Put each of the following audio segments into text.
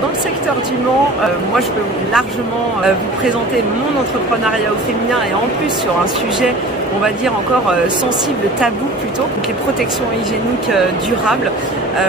dans le secteur du Mans, moi je peux largement vous présenter mon entrepreneuriat au féminin et en plus sur un sujet, on va dire encore sensible, tabou plutôt, donc les protections hygiéniques durables.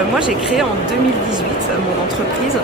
Moi j'ai créé en 2018 mon entreprise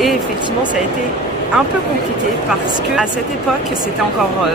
et effectivement ça a été un peu compliqué parce que à cette époque c'était encore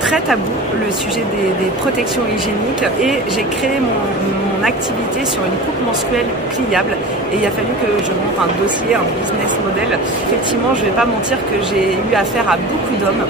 très tabou le sujet des protections hygiéniques et j'ai créé mon activité sur une coupe menstruelle pliable et il a fallu que je monte un dossier, un business model. Effectivement, je ne vais pas mentir que j'ai eu affaire à beaucoup d'hommes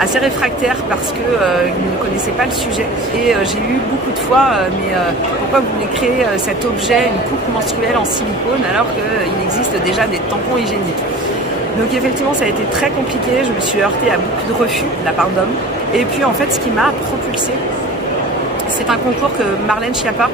assez réfractaires parce qu'ils ne connaissaient pas le sujet et j'ai eu beaucoup de fois mais pourquoi vous voulez créer cet objet, une coupe menstruelle en silicone alors qu'il existe déjà des tampons hygiéniques. Donc effectivement ça a été très compliqué, je me suis heurtée à beaucoup de refus de la part d'hommes. Et puis en fait ce qui m'a propulsée, c'est un concours que Marlène Schiappa,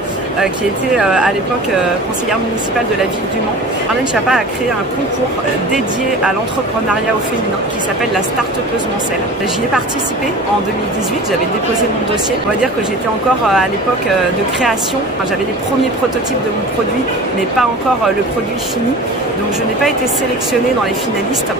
qui était à l'époque conseillère municipale de la ville du Mans, Marlène Schiappa a créé un concours dédié à l'entrepreneuriat au féminin qui s'appelle la Start-upeuse Mancelle. J'y ai participé en 2018, j'avais déposé mon dossier. On va dire que j'étais encore à l'époque de création, j'avais les premiers prototypes de mon produit, mais pas encore le produit fini. Donc je n'ai pas été sélectionnée dans les finalistes.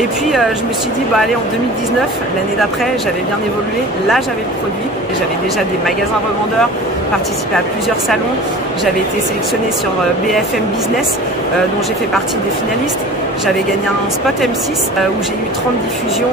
Et puis je me suis dit, bah allez, en 2019, l'année d'après, j'avais bien évolué. Là, j'avais le produit. J'avais déjà des magasins revendeurs, participé à plusieurs salons. J'avais été sélectionnée sur BFM Business, dont j'ai fait partie des finalistes. J'avais gagné un spot M6 où j'ai eu 30 diffusions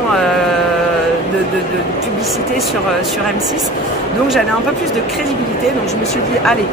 de publicité sur M6. Donc j'avais un peu plus de crédibilité. Donc je me suis dit, allez,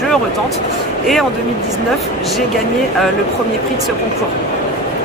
je le retente. Et en 2019, j'ai gagné le premier prix de ce concours.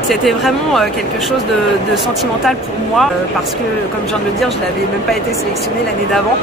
C'était vraiment quelque chose de sentimental pour moi parce que, comme je viens de le dire, je n'avais même pas été sélectionnée l'année d'avant.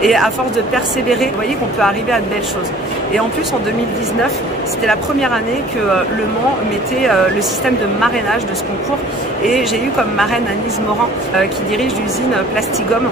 Et à force de persévérer, vous voyez qu'on peut arriver à de belles choses. Et en plus, en 2019, c'était la première année que Le Mans mettait le système de marrainage de ce concours. Et j'ai eu comme marraine Anise Morin qui dirige l'usine Plastigom.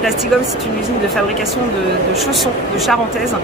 Plastigom, c'est une usine de fabrication de chaussons, de charentaises.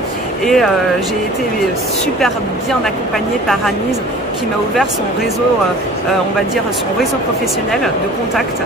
Et j'ai été super bien accompagnée par Anise qui m'a ouvert son réseau, on va dire son réseau professionnel de contacts,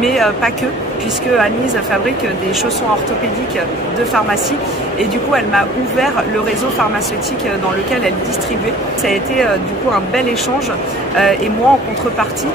mais pas que, puisque Anise fabrique des chaussons orthopédiques de pharmacie et du coup elle m'a ouvert le réseau pharmaceutique dans lequel elle distribuait. Ça a été du coup un bel échange et moi en contrepartie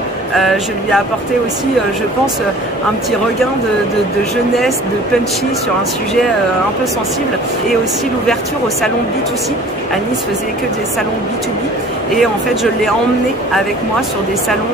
je lui ai apporté aussi je pense un petit regain de jeunesse, de punchy sur un sujet un peu sensible et aussi l'ouverture au salon B2C. Anise faisait que des salons B2B et en fait je l'ai emmené avec moi sur des salons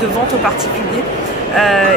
de vente aux particuliers.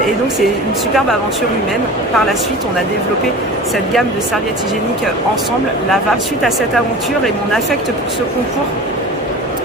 Et donc c'est une superbe aventure humaine. Par la suite on a développé cette gamme de serviettes hygiéniques ensemble, lavables. Suite à cette aventure et mon affect pour ce concours,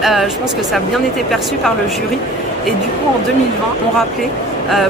je pense que ça a bien été perçu par le jury. Et du coup en 2020 on rappelait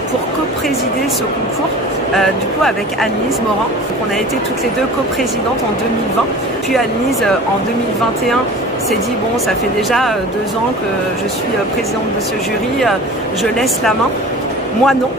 pour co-présider ce concours du coup avec Anne-Lise Morin. Donc, on a été toutes les deux coprésidentes en 2020. Puis Anne-Lise en 2021 s'est dit bon ça fait déjà 2 ans que je suis présidente de ce jury, je laisse la main. Moi non.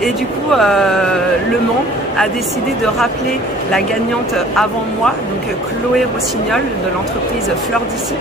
Et du coup Le Mans a décidé de rappeler la gagnante avant moi, donc Chloé Rossignol de l'entreprise Fleur d'ici,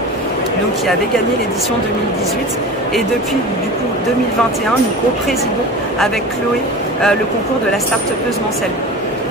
donc qui avait gagné l'édition 2018. Et depuis du coup 2021, nous co-présidons avec Chloé le concours de la Start-upeuse Mancelle.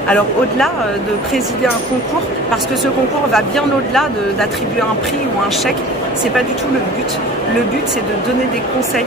Alors au-delà de présider un concours, parce que ce concours va bien au-delà d'attribuer un prix ou un chèque, c'est pas du tout le but. Le but c'est de donner des conseils,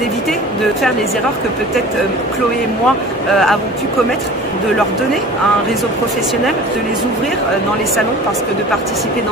d'éviter de faire les erreurs que peut-être Chloé et moi avons pu commettre, de leur donner un réseau professionnel, de les ouvrir dans les salons, parce que de participer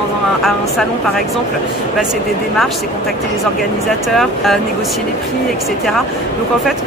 à un salon par exemple, bah, c'est des démarches, c'est contacter les organisateurs, négocier les prix, etc. Donc en fait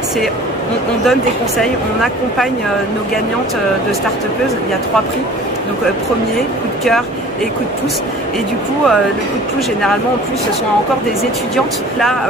on donne des conseils, on accompagne nos gagnantes de Start-upeuse. Il y a 3 prix, donc premier, coup de cœur et coup de pouce. Et du coup le coup de pouce généralement en plus ce sont encore des étudiantes. Là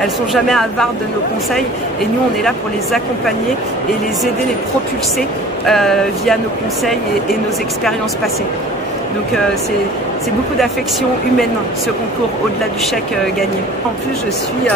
elles sont jamais avares de nos conseils et nous on est là pour les accompagner et les aider, les propulser via nos conseils et nos expériences passées. Donc c'est beaucoup d'affection humaine ce concours au-delà du chèque gagné. En plus je suis,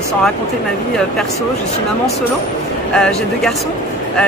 sans raconter ma vie perso, je suis maman solo. J'ai 2 garçons,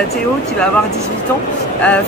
Théo qui va avoir 18 ans,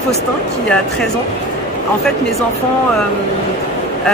Faustin qui a 13 ans. En fait mes enfants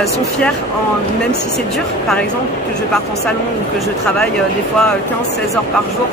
sont fiers, même si c'est dur, par exemple que je parte en salon ou que je travaille des fois 15-16 heures par jour.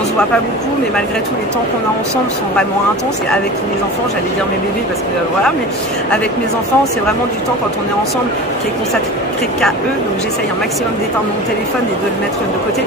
On se voit pas beaucoup, mais malgré tout, les temps qu'on a ensemble sont vraiment intenses. Et avec mes enfants, j'allais dire mes bébés parce que voilà, mais avec mes enfants, c'est vraiment du temps quand on est ensemble qui est consacré qu'à eux. Donc j'essaye un maximum d'éteindre mon téléphone et de le mettre de côté.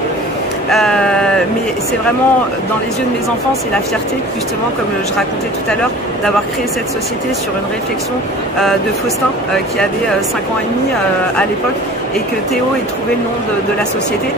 Mais c'est vraiment dans les yeux de mes enfants, c'est la fierté, justement, comme je racontais tout à l'heure, d'avoir créé cette société sur une réflexion de Faustin qui avait 5 ans et demi à l'époque, et que Théo ait trouvé le nom de la société.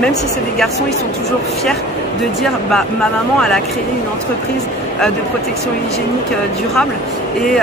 Même si c'est des garçons, ils sont toujours fiers de dire bah, ma maman elle a créé une entreprise de protection hygiénique durable, et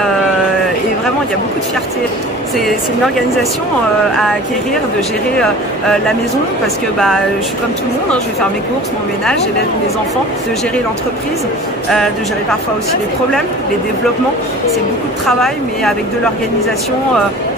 vraiment il y a beaucoup de fierté. C'est une organisation à acquérir, de gérer la maison, parce que bah, je suis comme tout le monde, hein, je vais faire mes courses, mon ménage, j'élève mes enfants, de gérer l'entreprise, de gérer parfois aussi les problèmes, les développements. C'est beaucoup de travail, mais avec de l'organisation,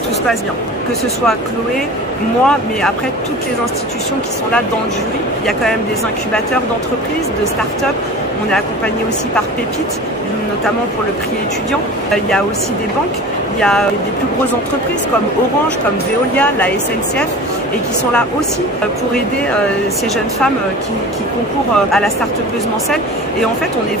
tout se passe bien. Que ce soit Chloé, moi, mais après toutes les institutions qui sont là dans le jury. Il y a quand même des incubateurs d'entreprises, de start-up. On est accompagné aussi par Pépite, notamment pour le prix étudiant. Il y a aussi des banques, il y a des plus grosses entreprises comme Orange, comme Veolia, la SNCF, et qui sont là aussi pour aider ces jeunes femmes qui concourent à la start-upeuse Mancel. Et en fait, on est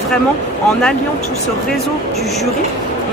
vraiment en alliant tout ce réseau du jury.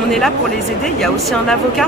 On est là pour les aider. Il y a aussi un avocat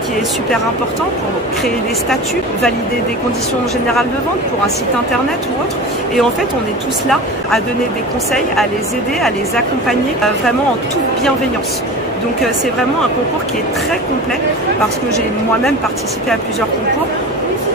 qui est super important pour créer des statuts, valider des conditions générales de vente pour un site internet ou autre. Et en fait, on est tous là à donner des conseils, à les aider, à les accompagner vraiment en toute bienveillance. Donc c'est vraiment un concours qui est très complet, parce que j'ai moi-même participé à plusieurs concours.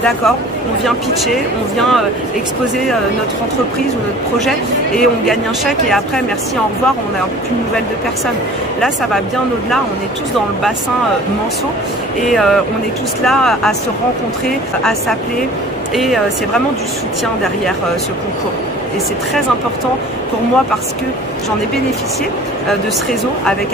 D'accord, on vient pitcher, on vient exposer notre entreprise ou notre projet, et on gagne un chèque, et après merci, au revoir, on n'a plus de nouvelles de personne. Là ça va bien au-delà, on est tous dans le bassin Manceau, et on est tous là à se rencontrer, à s'appeler, et c'est vraiment du soutien derrière ce concours. Et c'est très important pour moi, parce que j'en ai bénéficié de ce réseau avec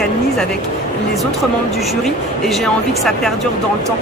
Anne-Lise, avec les autres membres du jury, et j'ai envie que ça perdure dans le temps.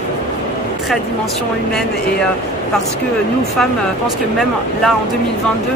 Très dimension humaine, et parce que nous femmes, je pense que même là en 2022,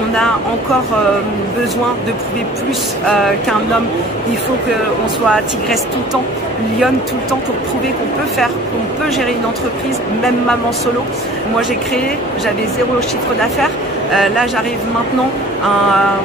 on a encore besoin de prouver plus qu'un homme. Il faut qu'on soit tigresse tout le temps, lionne tout le temps, pour prouver qu'on peut faire, qu'on peut gérer une entreprise, même maman solo. Moi j'ai créé, j'avais 0 chiffre d'affaires, là j'arrive maintenant à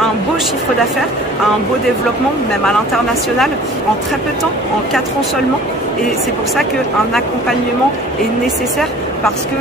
un beau chiffre d'affaires, un beau développement, même à l'international, en très peu de temps, en 4 ans seulement. Et c'est pour ça qu'un accompagnement est nécessaire, parce que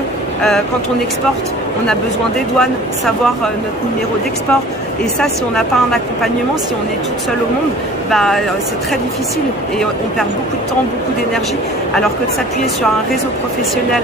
quand on exporte, on a besoin des douanes, savoir notre numéro d'export. Et ça, si on n'a pas un accompagnement, si on est toute seule au monde, bah, c'est très difficile, et on perd beaucoup de temps, beaucoup d'énergie. Alors que de s'appuyer sur un réseau professionnel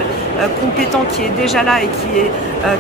compétent qui est déjà là et qui est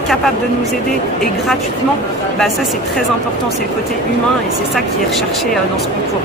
capable de nous aider, et gratuitement, bah, ça c'est très important, c'est le côté humain, et c'est ça qui est recherché dans ce concours.